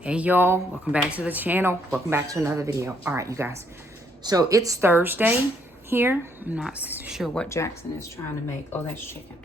Hey y'all, welcome back to the channel. Welcome back to another video. All right, you guys. So it's Thursday here. I'm not sure what Jackson is trying to make. Oh, that's chicken.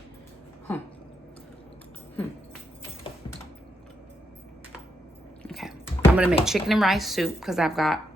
Okay, I'm gonna make chicken and rice soup because I've got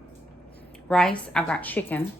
rice, I've got chicken,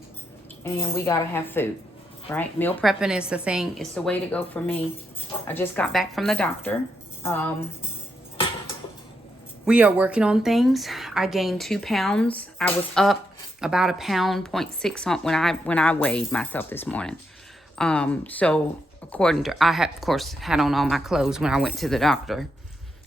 and we gotta have food, right? Meal prepping is the thing. It's the way to go for me. I just got back from the doctor. We are working on things. I gained 2 pounds. I was up about 1.6 pounds when I weighed myself this morning. So according to, I had, of course, had on all my clothes when I went to the doctor.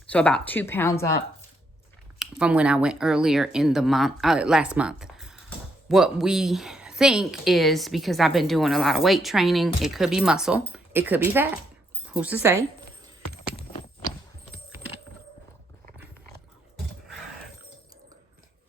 So about 2 pounds up from when I went earlier in the month, last month. What we think is because I've been doing a lot of weight training, it could be muscle, it could be fat. Who's to say?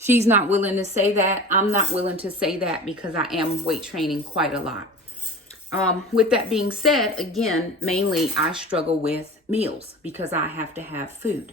She's not willing to say that. I'm not willing to say that because I am weight training quite a lot. With that being said, again, mainly I struggle with meals because I have to have food.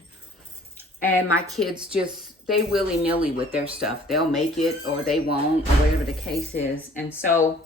And my kids just, they willy-nilly with their stuff. They'll make it or they won't or whatever the case is. And so,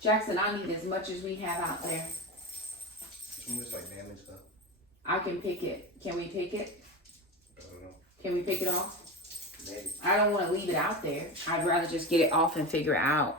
Jackson, I need as much as we have out there. It's like damaged stuff. I can pick it. Can we pick it? I don't know. Can we pick it off? Maybe. I don't want to leave it out there. I'd rather just get it off and figure it out.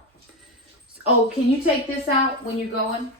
Oh, can you take this out when you're going?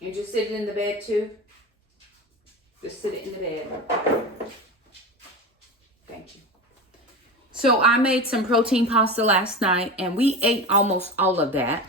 And just sit it in the bed too? Just sit it in the bed. Thank you. So I made some protein pasta last night and we ate almost all of that.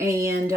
And,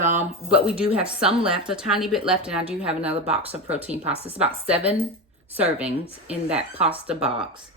but we do have some left, a tiny bit left. And I do have another box of protein pasta. It's about 7 servings in that pasta box.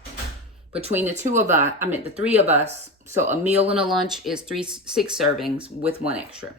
Between the the 3 of us, so a meal and a lunch is 6 servings with 1 extra.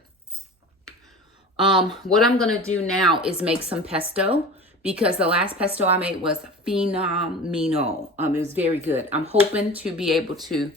What I'm gonna do now is make some pesto because the last pesto I made was phenomenal. It was very good. I'm hoping to be able to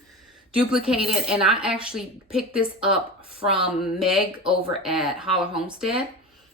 duplicate it, and I actually picked this up from Meg over at Holler Homestead.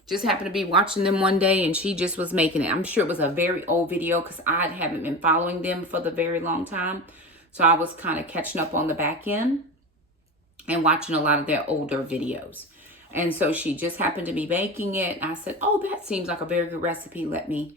Just happened to be watching them one day and she just was making it. I'm sure it was a very old video because I haven't been following them for the very long time. So I was kind of catching up on the back end and watching a lot of their older videos. And so she just happened to be baking it. I said, oh, that seems like a very good recipe. Let me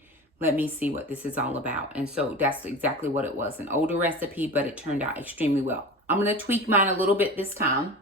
see what this is all about. And so that's exactly what it was. An older recipe, but it turned out extremely well. I'm going to tweak mine a little bit this time.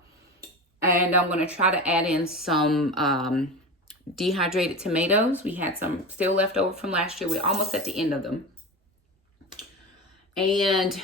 And I'm going to try to add in some dehydrated tomatoes. We had some still left over from last year. We're almost at the end of them. And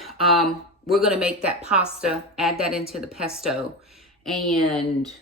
we're going to make that pasta, add that into the pesto, and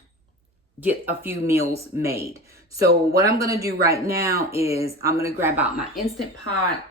get a few meals made. So what I'm going to do right now is I'm going to grab out my Instant Pot,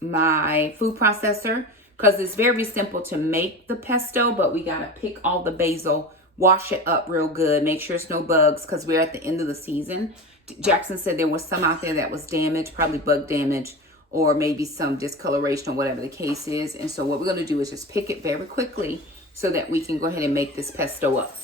my food processor, because it's very simple to make the pesto, but we got to pick all the basil, wash it up real good, make sure it's no bugs because we're at the end of the season. Jackson said there was some out there that was damaged, probably bug damage, or maybe some discoloration or whatever the case is. And so what we're going to do is just pick it very quickly so that we can go ahead and make this pesto up.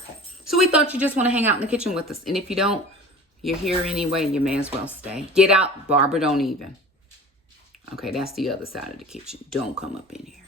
Okay. So we thought you just want to hang out in the kitchen with us. And if you don't, you're here anyway, you may as well stay. Get out, Barbara, don't even. Okay, that's the other side of the kitchen. Don't come up in here.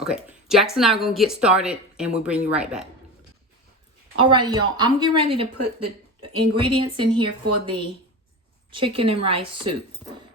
Okay, Jackson and I are going to get started and we'll bring you right back. Alrighty, y'all. I'm getting ready to put the ingredients in here for the chicken and rice soup.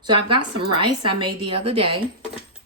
So I've got some rice I made the other day.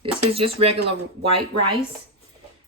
This is just regular white rice.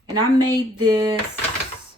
And I made this,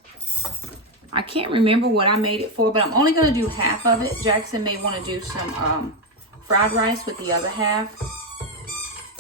I can't remember what I made it for, but I'm only going to do half of it. Jackson may want to do some fried rice with the other half.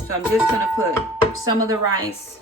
So I'm just going to put some of the rice.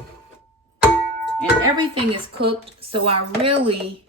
And everything is cooked, so I really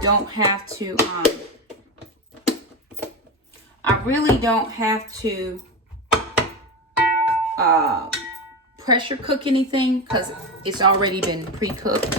don't have to pressure cook anything because it's already been pre-cooked.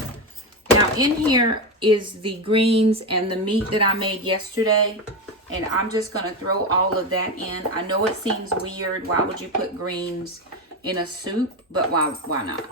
Now in here is the greens and the meat that I made yesterday, and I'm just going to throw all of that in. I know it seems weird. Why would you put greens in a soup? But why not?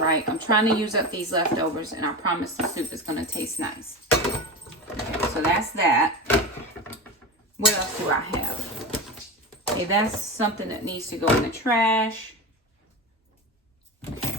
Right? I'm trying to use up these leftovers, and I promise the soup is going to taste nice. Okay, so that's that. What else do I have? Okay, that's something that needs to go in the trash.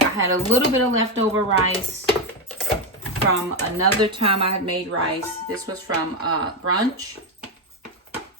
I had a little bit of leftover rice from another time I had made rice. This was from brunch.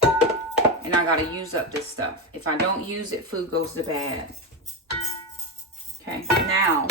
And I gotta use up this stuff. If I don't use it, food goes to bad. Okay, now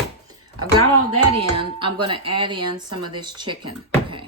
I've got all that in. I'm gonna add in some of this chicken. Okay.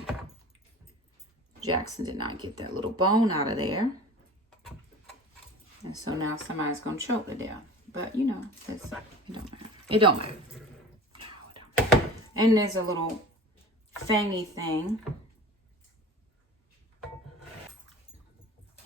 Jackson did not get that little bone out of there. And so now somebody's gonna choke to death. But you know, it don't matter. It don't matter. No, it don't matter. And there's a little fangy thing.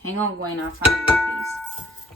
Hang on, Gwen, I'll find you a piece.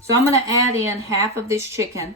So I'm going to add in half of this chicken.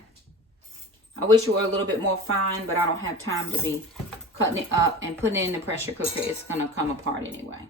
I wish it were a little bit more fine, but I don't have time to be cutting it up and putting it in the pressure cooker. It's going to come apart anyway.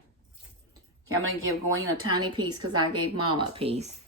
Okay, I'm going to give Gwen a tiny piece because I gave Mama a piece.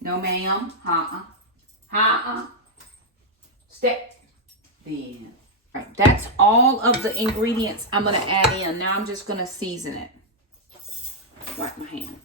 No, ma'am. Step. Then. All right, that's all of the ingredients I'm going to add in. Now I'm just going to season it. Wipe my hand.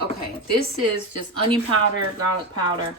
Okay, this is just onion powder, garlic powder,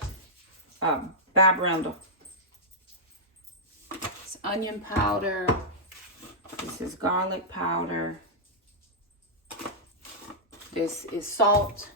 Basil. It's onion powder. This is garlic powder. This is salt.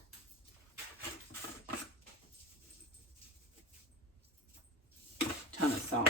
Ton of salt.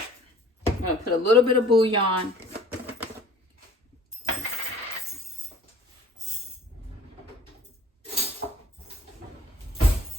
I'm gonna put a little bit of bouillon.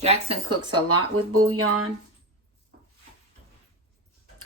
Jackson cooks a lot with bouillon.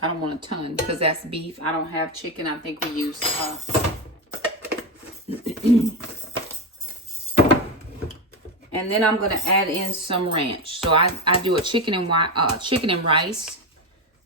I don't want a ton because that's beef. I don't have chicken. I think we use and then I'm going to add in some ranch. So I do a chicken and rice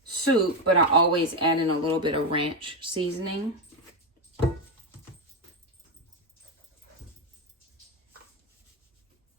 soup, but I always add in a little bit of ranch seasoning.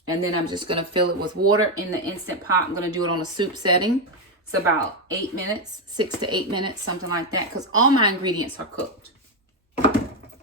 And then I'm just going to fill it with water in the Instant Pot. I'm going to do it on a soup setting. It's about 8 minutes, 6 to 8 minutes, something like that. Because all my ingredients are cooked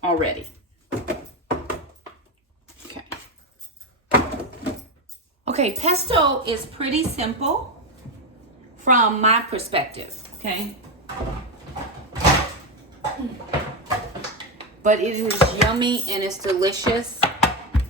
already. Okay. Okay, pesto is pretty simple from my perspective. Okay. But it is yummy and it's delicious.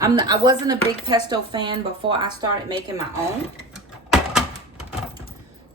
I wasn't a big pesto fan before I started making my own.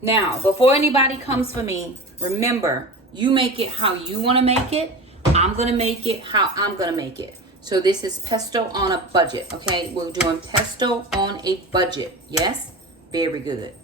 Now, before anybody comes for me, remember, you make it how you want to make it. I'm going to make it how I'm going to make it. So this is pesto on a budget, okay? We're doing pesto on a budget. Yes? Very good.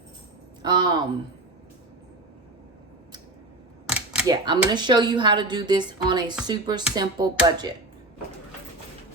Yeah, I'm going to show you how to do this on a super simple budget.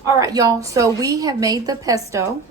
All right, y'all, so we have made the pesto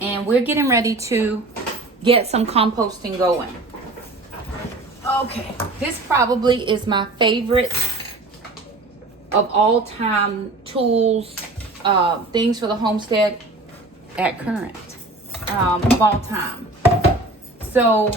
and we're getting ready to get some composting going. Okay, this probably is my favorite of all time tools, things for the homestead at current, of all time. So,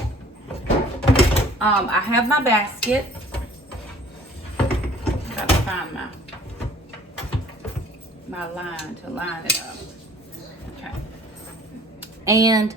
I have my basket. Gotta find my line to line it up. Okay. And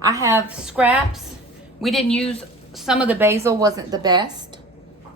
I have scraps. We didn't use, some of the basil wasn't the best.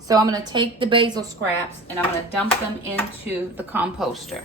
So I'm going to take the basil scraps and I'm going to dump them into the composter.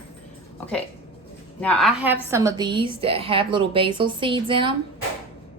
Okay. Now I have some of these that have little basil seeds in them.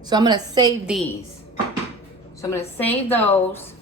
So I'm going to save these. So I'm going to save those.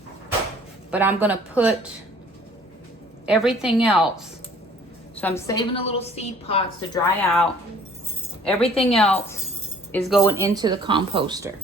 But I'm going to put everything else. So I'm saving the little seed pods to dry out. Everything else is going into the composter.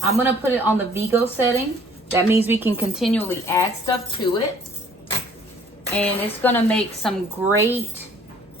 I'm going to put it on the Vigo setting. That means we can continually add stuff to it. And it's going to make some great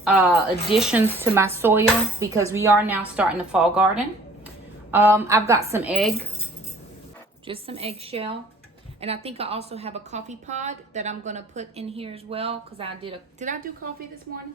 additions to my soil because we are now starting the fall garden. I've got some egg, just some eggshell. And I think I also have a coffee pod that I'm going to put in here as well. Because did I do coffee this morning?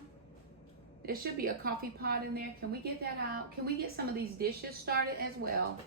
There should be a coffee pod in there. Can we get that out? Can we get some of these dishes started as well?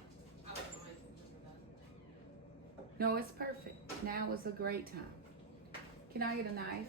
No, it's perfect. Now is a great time. Can I get a knife?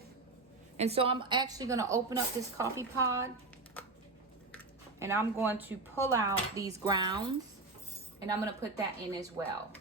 And so I'm actually going to open up this coffee pod, and I'm going to pull out these grounds, and I'm going to put that in as well.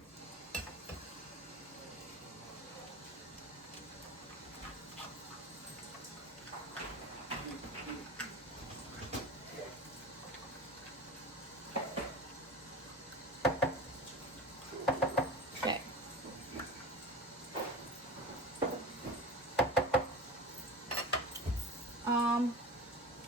Okay.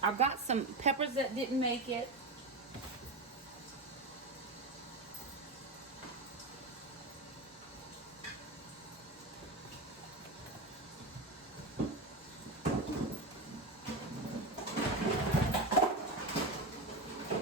I've got some peppers that didn't make it.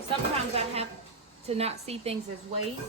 Sometimes I have to not see things as waste.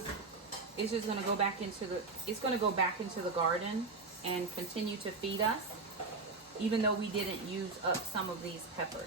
It's just going to go back into the garden and continue to feed us, even though we didn't use up some of these peppers.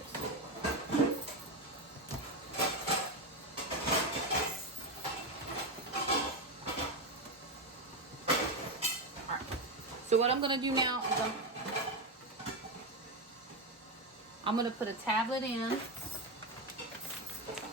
All right. So what I'm going to do now is I'm going to put a tablet in.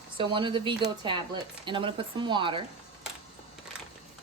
So one of the Vigo tablets, and I'm going to put some water,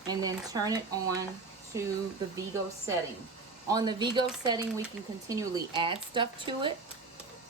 and then turn it on to the Vigo setting. On the Vigo setting, we can continually add stuff to it.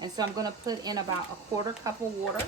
And so I'm going to put in about a 1/4 cup of water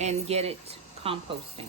and get it composting.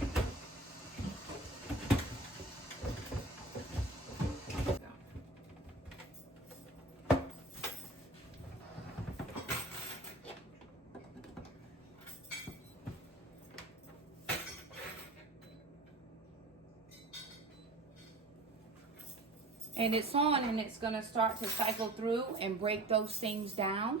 And it's on, and it's going to start to cycle through and break those things down.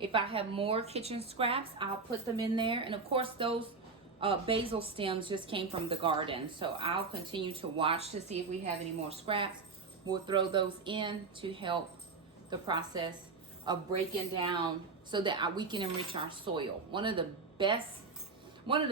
If I have more kitchen scraps, I'll put them in there. And of course, those basil stems just came from the garden. So I'll continue to watch to see if we have any more scraps. We'll throw those in to help the process of breaking down so that we can enrich our soil. One of the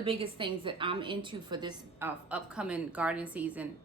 biggest things that I'm into for this upcoming garden season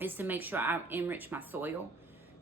is to make sure I enrich my soil,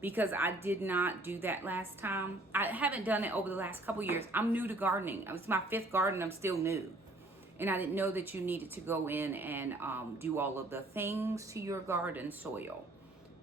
because I did not do that last time. I haven't done it over the last couple years. I'm new to gardening. It's my 5th garden. I'm still new. And I didn't know that you needed to go in and do all of the things to your garden soil.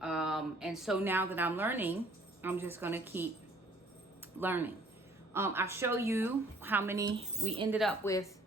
And so now that I'm learning, I'm just going to keep learning. I'll show you how many we ended up with.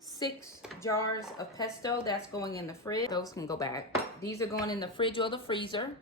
6 jars of pesto. That's going in the fridge. Those can go back. These are going in the fridge or the freezer,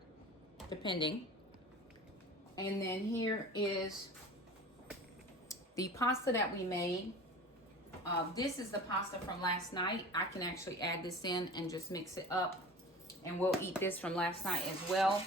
depending. And then here is the pasta that we made. This is the pasta from last night. I can actually add this in and just mix it up. And we'll eat this from last night as well,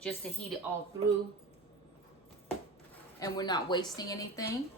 just to heat it all through. And we're not wasting anything.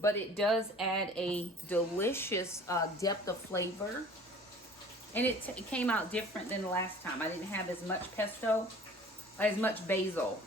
But it does add a delicious depth of flavor. And it came out different than the last time. I didn't have as much pesto, as much basil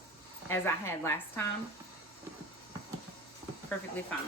as I had last time. Perfectly fine.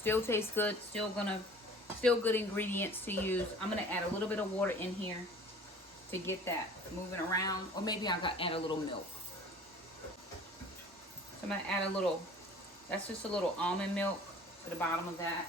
Still tastes good. Still good ingredients to use. I'm gonna add a little bit of water in here to get that moving around. Or maybe I got add a little milk. So I'm gonna add a little. That's just a little almond milk to the bottom of that.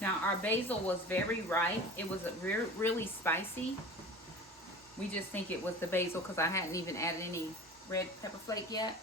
Now our basil was very ripe. It was really spicy. We just think it was the basil because I hadn't even added any red pepper flake yet.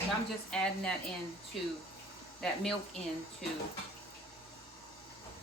And I'm just adding that milk in to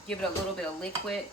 give it a little bit of liquid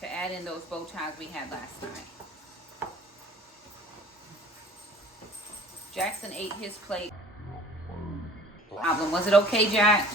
to add in those bow ties we had last night. Jackson ate his plate. Was it okay, Jack?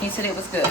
He said it was good.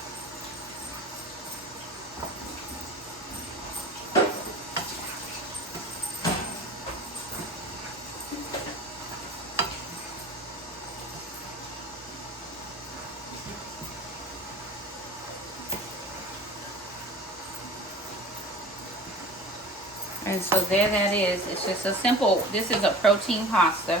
And so there that is. It's just a simple, this is a protein pasta.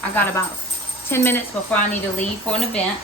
I got about 10 minutes before I need to leave for an event.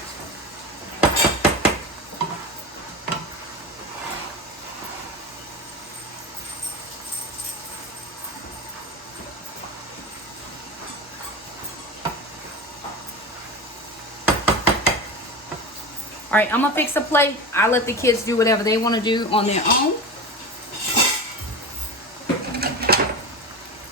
All right, I'm gonna fix a plate. I let the kids do whatever they want to do on their own.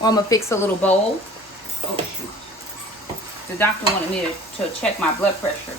Or I'm gonna fix a little bowl. Oh shoot. The doctor wanted me to check my blood pressure.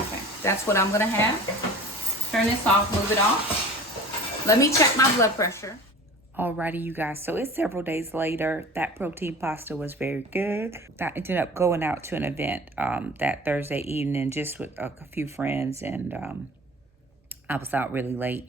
Okay, that's what I'm gonna have. Turn this off, move it off. Let me check my blood pressure. Alrighty, you guys, so it's several days later. That protein pasta was very good. I ended up going out to an event that Thursday evening just with a few friends, and I was out really late.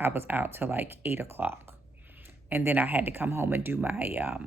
I was out till like 8 o'clock, and then I had to come home and do my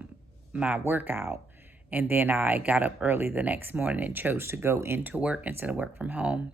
my workout, and then I got up early the next morning and chose to go into work instead of work from home.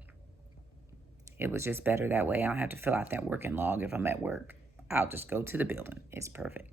It was just better that way. I don't have to fill out that working log if I'm at work. I'll just go to the building. It's perfect.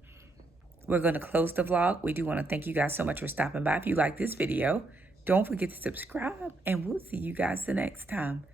We're going to close the vlog. We do want to thank you guys so much for stopping by. If you like this video, don't forget to subscribe, and we'll see you guys the next time.